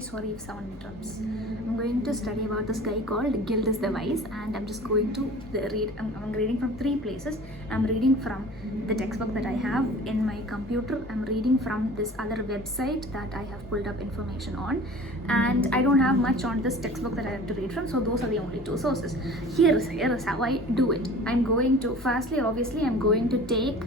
really sorry if someone interrupts. I'm going to study about this guy called Gildas the Wise, and I'm just going to read. I'm reading from 3 places. I'm reading from the textbook that I have in my computer. I'm reading from this other website that I have pulled up information on, and I don't have much on this textbook that I have to read from, so those are the only 2 sources. Here is how I do it. I'm going to, firstly, obviously, I'm going to take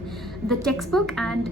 the textbook and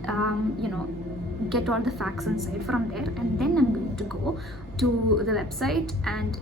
get all the facts inside from there, and then I'm going to go to the website and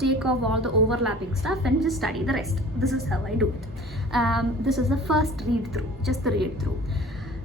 take off all the overlapping stuff and just study the rest. This is how I do it. This is the first read through, just the read through.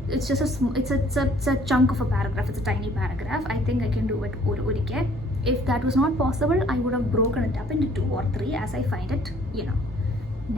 It's just it's a chunk of a paragraph. It's a tiny paragraph. I think I can do it orike. If that was not possible, I would have broken it up into 2 or 3 as I find it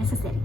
necessary.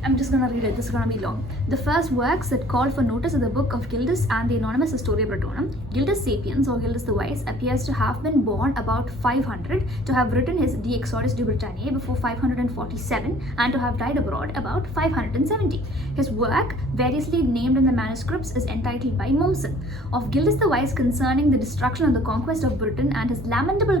I'm just gonna read it. This is gonna be long. The first works that call for notice are the book of Gildas and the anonymous Historia Brittonum. Gildas Sapiens, or Gildas the Wise, appears to have been born about 500, to have written his De Exodus de Britanniae before 547, and to have died abroad about 570. His work, variously named in the manuscripts, is entitled by Mommsen, of Gildas the Wise concerning the destruction and the conquest of Britain and his lamentable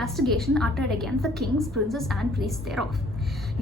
castigation uttered against the kings, princes, and priests thereof.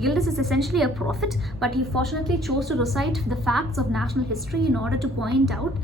Gildas is essentially a prophet, but he fortunately chose to recite the facts of national history in order to point out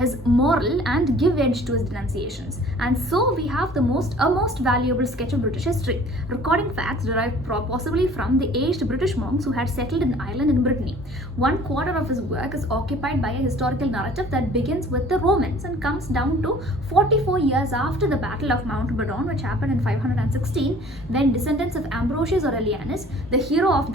his moral and give edge to his denunciations. And so we have a most valuable sketch of British history, recording facts derived possibly from the aged British monks who had settled in Ireland and Brittany. 1/4 of his work is occupied by a historical narrative that begins with the Romans and comes down to 44 years after the Battle of Mount Badon, which happened in 516, when descendants of Ambrosius Aurelianus, the hero of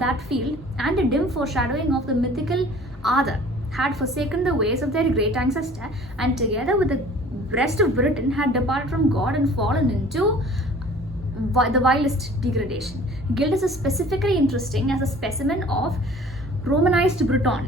that field, and a dim foreshadowing of the mythical Arthur, had forsaken the ways of their great ancestor, and together with the rest of Britain had departed from God and fallen into the vilest degradation. Gildas is specifically interesting as a specimen of Romanized Breton.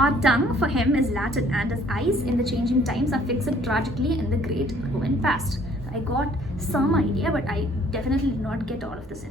Our tongue for him is Latin, and his eyes in the changing times are fixed tragically in the great Roman past. I got some idea, but I definitely did not get all of this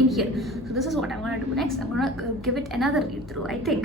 in here. So this is what I'm going to do next. I'm going to give it another read through, I think.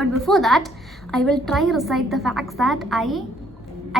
But before that, I will try to recite the facts that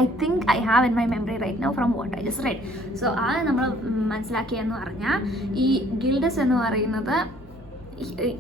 I think I have in my memory right now from what I just read. So നമ്മൾ മനസ്സിലാക്കിയെന്ന് പറഞ്ഞാൽ ഈ ഗിൽഡസ് എന്ന് പറയുന്നത്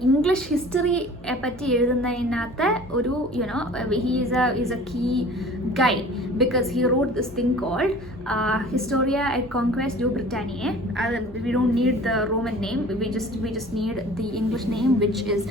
English ഹിസ്റ്ററിയെ പറ്റി എഴുതുന്നതിനകത്ത് ഒരു he is a key guy, because he wrote this thing called Historia et Conquest de Britanniae. We don't need the Roman name, we just need the English name, which is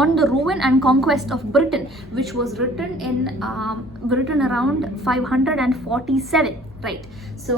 on the ruin and conquest of Britain, which was written around 547, right? So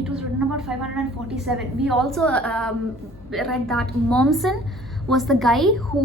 it was written about 547. We also read that Mommsen was the guy who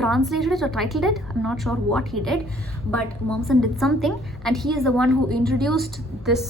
translated it or titled it. I'm not sure what he did, but Mommsen did something, and he is the one who introduced this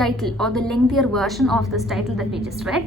title, or the lengthier version of this title that we just read.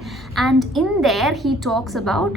And in there he talks about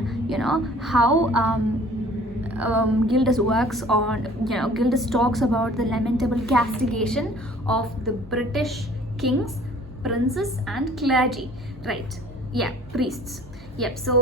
how Gildas works on, Gildas talks about the lamentable castigation of the British kings, princes, and clergy, right? Yeah, priests. Yep. So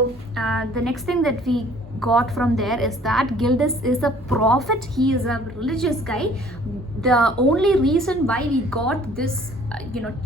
the next thing that we got from there is that Gildas is a prophet. He is a religious guy. The only reason why we got this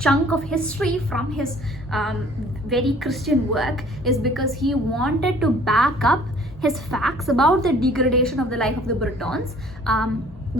chunk of history from his very Christian work is because he wanted to back up his facts about the degradation of the life of the Britons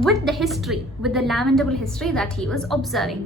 with the history, with the lamentable history that he was observing.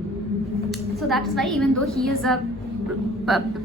So that is why, even though he is a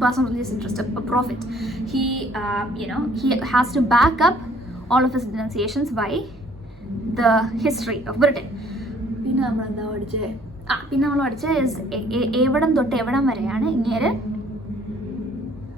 person of religious interest, a prophet, he has to back up all of his denunciations by the history of Britain. പിന്നെ നമ്മൾ പഠിച്ച എവിടം തൊട്ട് എവിടം വരെയാണ് ഇങ്ങനെ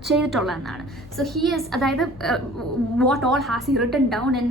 ചെയ്തിട്ടുള്ളതെന്നാണ്. So he is, അതായത് what all has he written down in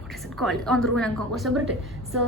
what is it called, on the ruin and conquest of Britain. So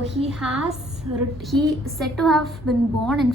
he said to have been born in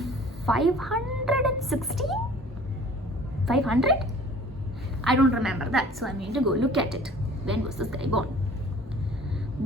516? 500? I don't remember that, so I'm going to go look at it. When was this guy born?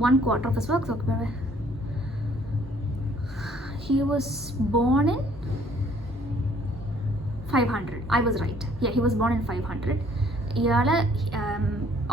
1/4 of his works. He was born in 500. I was right. Yeah, he was born in 500. ഇയാള്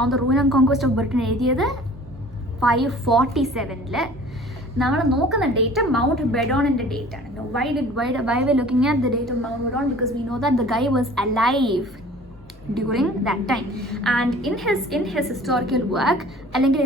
on the ruin and conquest of Britain എഴുതിയത് 547. നമ്മൾ നോക്കുന്ന date mount ബെഡോണിൻ്റെ date ആണ്. Why we're looking at the date of Mount Bedon? Because we know that the guy was alive during that time, and in his historical work, അല്ലെങ്കിൽ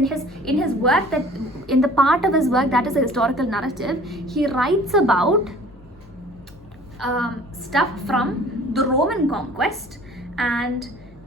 in his work, that in the part of his work that is a historical narrative, he writes about stuff from the Roman conquest and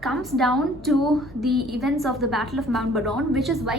comes down to the events of the Battle of Mount Bedon, which is why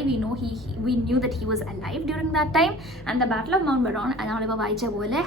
we knew that he was alive during that time. And the Battle of Mount Bedon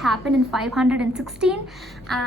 happened in 516,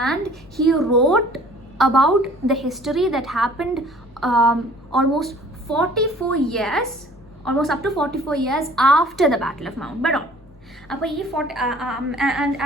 and he wrote about the history that happened almost up to 44 years after the Battle of Mount Bedon. അപ്പോൾ ഈ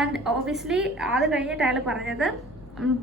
and obviously അത് കഴിഞ്ഞിട്ട് അയാൾ പറഞ്ഞത്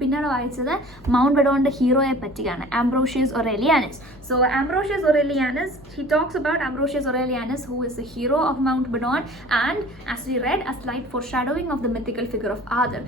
പിന്നീട് വായിച്ചത് mount ബെഡോണിൻ്റെ ഹീറോയെ പറ്റിയാണ്, Ambrosius Aurelianus. So Ambrosius Aurelianus, he talks about Ambrosius Aurelianus, who is the hero of Mount Bedon, and as we read, a slight foreshadowing of the mythical figure of Arthur.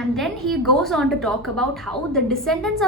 And then he goes on to talk about how the descendants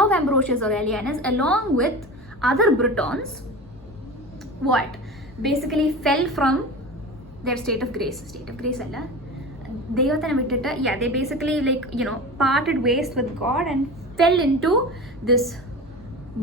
of Ambrosius Aurelianus, along with other Britons, basically fell from their state of grace alla ദൈവത്തിനെ വിട്ടിട്ട്, they basically parted ways with God and fell into this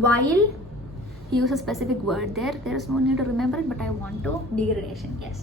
vile, he used a specific word there is no need to remember it, but I want to, degradation. Yes,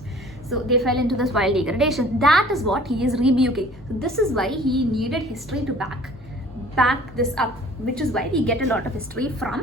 so they fell into this vile degradation. That is what he is rebuking. So this is why he needed history to back this up, which is why we get a lot of history from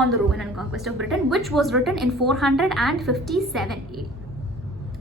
on the Roman and conquest of Britain, which was written in 457 AD.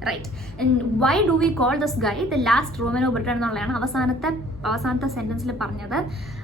Right. And why do we call this guy the last Roman of Britain എന്നുള്ളതാണ് അവസാനത്തെ സെൻറ്റൻസിൽ പറഞ്ഞത്.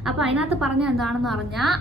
അപ്പോൾ അതിനകത്ത് പറഞ്ഞ എന്താണെന്ന് പറഞ്ഞാൽ,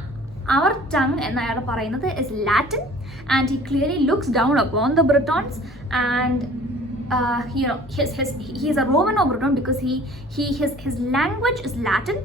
our tongue എന്ന് അയാൾ പറയുന്നത് is Latin, and he clearly looks down upon the Britons, and he's a Roman of Briton because his language is Latin,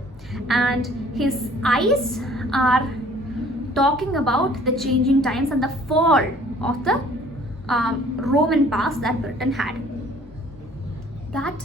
and his eyes are talking about the changing times and the fall of the Roman past that Britain had. That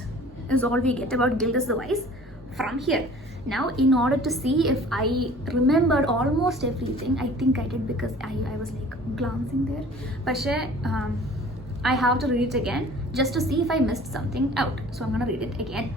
is all we get about Gildas the Wise from here. Now, in order to see if I remembered almost everything, I think I did, because I was glancing there. But I have to read it again just to see if I missed something out. So I'm going to read it again.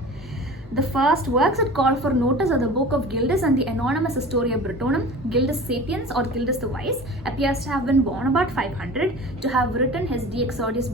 The first works that call for notice are the Book of Gildas and the Anonymous Historia Brittonum. Gildas Sapiens, or Gildas the Wise, appears to have been born about 500, to have written his De Exodus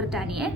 Britanniae,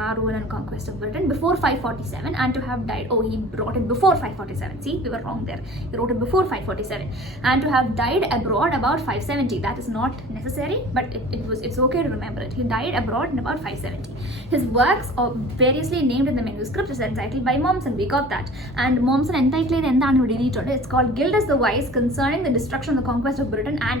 rule and conquest of Britain, before 547, and to have died, he wrote it before 547, see, we were wrong there, he wrote it before 547, and to have died abroad about 570. That is not necessary, but it's okay to remember it. He died abroad in about 570. His works are variously named in the manuscript is entitled by Mommsen, we got that, and Mommsen entitled endanu delete, it's called Gildas the Wise, concerning the destruction of the conquest of Britain and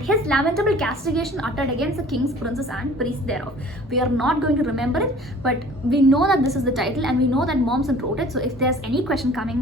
his lamentable castigation uttered against the kings, princes and priests thereof. We are not going to remember it, but we know that this is the title, and we know that Mommsen wrote it. So if there's any question coming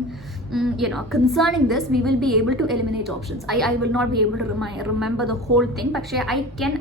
concerning this, we will be able to eliminate options. I will not be able to remember the whole thing, but I can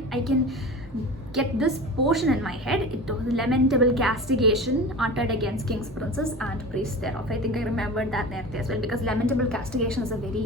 get this portion in my head. It was lamentable castigation uttered against kings, princes and priests thereof. I think I remembered that there as well, because lamentable castigation is a very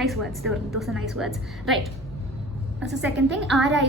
nice words. Those are nice words, right? So second thing, ആരാണ്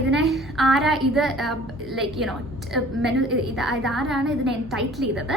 ഇതിനെ title ചെയ്തത്?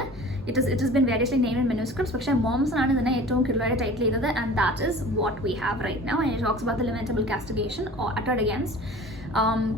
It has been variously named in manuscripts, പക്ഷേ Mommsen ആണ് ഇതിനെ ഏറ്റവും കൂടുതലായിട്ട് title ചെയ്തത്, and that is what we have right now. And it talks about the lamentable castigation uttered against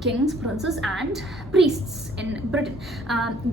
kings, princes and priests in Britain.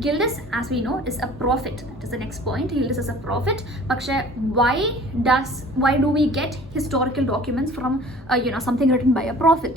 Gildas, as we know, is a prophet. That is the next point. Gildas is a prophet. പക്ഷേ why do we get historical documents from something written by a prophet?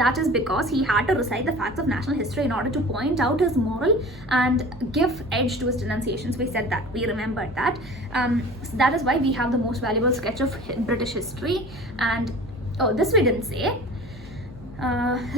That is because he had to recite the facts of national history in order to point out his moral and give edge to his denunciations. We said that, we remembered that. So that is why we have the most valuable sketch of British history. And this we didn't say.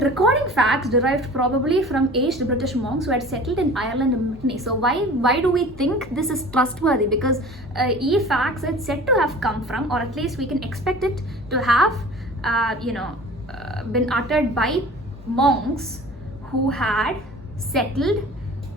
Recording facts derived probably from aged British monks who had settled in Ireland and Brittany. So why do we think this is trustworthy? Because facts it's said to have come from, or at least we can expect it to have been uttered by monks who had settled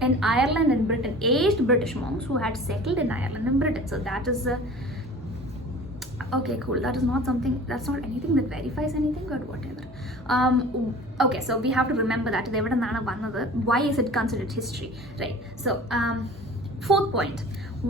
in Ireland and Britain, aged British monks who had settled in Ireland and Britain. So that is Okay, cool. That is not something, that's not anything that verifies anything, but whatever. Okay, so we have to remember that. Why is it considered history? Right. So, fourth point.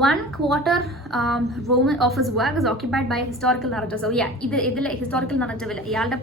1/4 Roman of his work is occupied by historical narrative. So yeah, ഇതിൽ historical narrative ഇല്ല. ഇയാളുടെ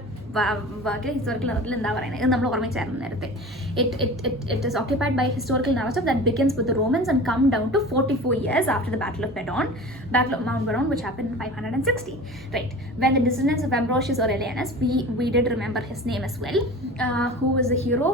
വർക്കിൽ historical narrative എന്താ പറയുന്നത്? ഇത് നമ്മൾ ഓർമ്മിച്ചായിരുന്നു നേരത്തെ. It is occupied by historical narrative that begins with the Romans and come down to 44 years after the Battle of Mount Badon, which happened in 560. Right. When the descendants of Ambrosius or Aelianus, we did remember his name as well, who was a hero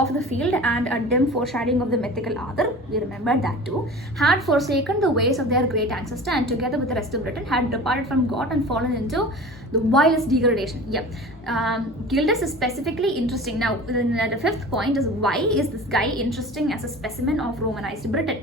of the field and a dim foreshadowing of the mythical author, we remember that too, had forsaken the ways of their great ancestor and together with the rest of Britain had departed from God and fallen into the wildest degradation. Yep. Gildas is specifically interesting. Now, the fifth point is, why is this guy interesting as a specimen of Romanized Britain?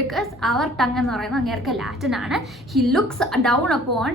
Because our tongue and Latin, he looks down upon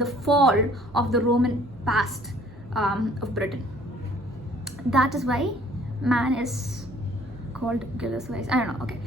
the fall of the Roman past of Britain. That is why man is called Gildas the Wise. I don't know. Okay.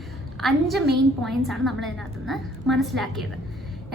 5 main points ആണ് നമ്മൾ ഇതിനകത്ത് നിന്ന് മനസ്സിലാക്കിയത്.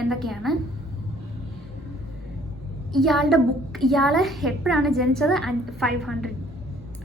എന്തൊക്കെയാണ്? ഇയാളുടെ book, ഇയാൾ എപ്പോഴാണ് ജനിച്ചത്? 500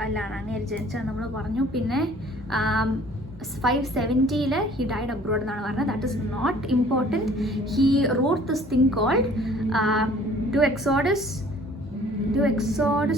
അല്ലാണ് അങ്ങനെ ജനിച്ചത് നമ്മൾ പറഞ്ഞു. പിന്നെ 570 he died abroad എന്നാണ് പറഞ്ഞത്. That is not important. He wrote this thing called To Exodus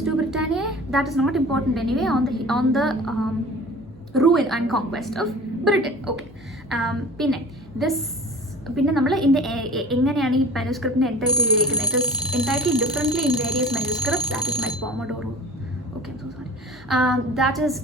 to Britannia. That is not important anyway, on the ruin and conquest of Britain. Okay. പിന്നെ നമ്മൾ എങ്ങനെയാണ് ഈ മാനുസ്ക്രിപ്റ്റിനെ എൻറ്റൈറ്റിൽ ചെയ്തിരിക്കുന്നത്? It is entitle differently in various manuscripts. That is my Pomodoro. Okay, I'm so sorry. That is,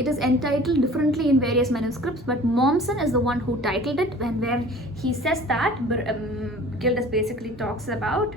it is entitled differently in various manuscripts, but Mommsen is the one who titled it, where he says that Gildas basically talks about,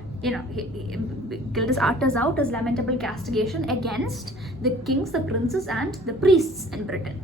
Gildas utters out his lamentable castigation against the kings, the princes, and the priests in Britain.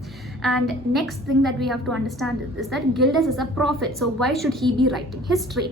And next thing that we have to understand is that Gildas is a prophet. So why should he be writing history?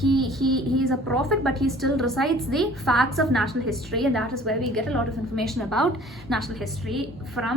He is a prophet, but he still recites the facts of national history, and that is where we get a lot of information about national history from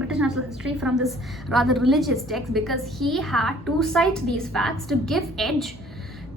British national history from this rather religious text, because he had to cite these facts to give edge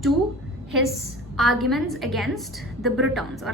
to his arguments against the Britons, or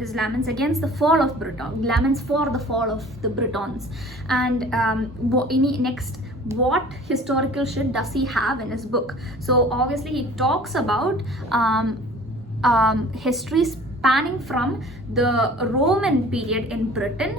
his laments against the fall of Britain, laments for the fall of the Britons. And next, what historical shit does he have in his book? So obviously he talks about history spanning from the Roman period in Britain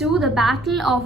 to the Battle of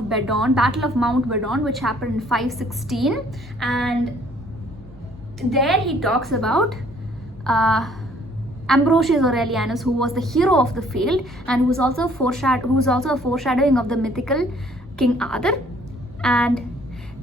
Mount Badon, which happened in 516, and there he talks about Ambrosius or Aelianus, who was the hero of the field and who was also a foreshadowing of the mythical King Arthur. And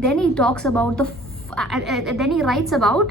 then he talks about then he writes about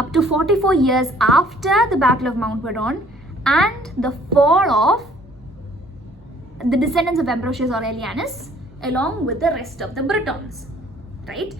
up to 44 years after the Battle of Mount Badon and the fall of the descendants of Ambrosius or Aelianus along with the rest of the Britons. Right?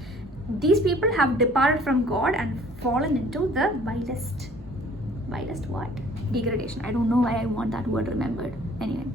These people have departed from God and fallen into the wildest what? Degradation. I don't know why I want that word remembered. Anyway.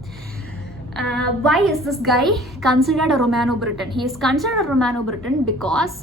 Why is this guy considered a Romano-Briton? He is considered a Romano-Briton because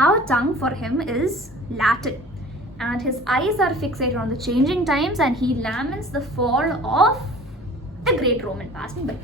our tongue for him is Latin, and his eyes are fixated on the changing times, and he laments the fall of the great Roman past. But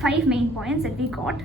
5 main points that we got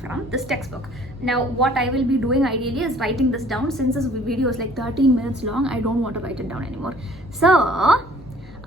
from this textbook. Now what I will be doing ideally is writing this down. Since this video is like 13 minutes long, I don't want to write it down anymore. So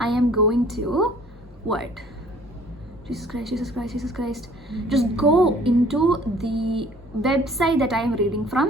I am going to what? Jesus Christ. Just go into the website that I am reading from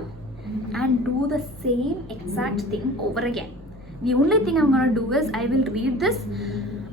and do the same exact thing over again. The only thing I'm going to do is I will read this,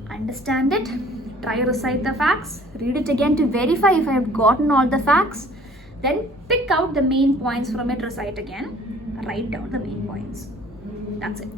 understand it, try to recite the facts, read it again to verify if I have gotten all the facts, then pick out the main points from it, recite again, write down the main points. That's it.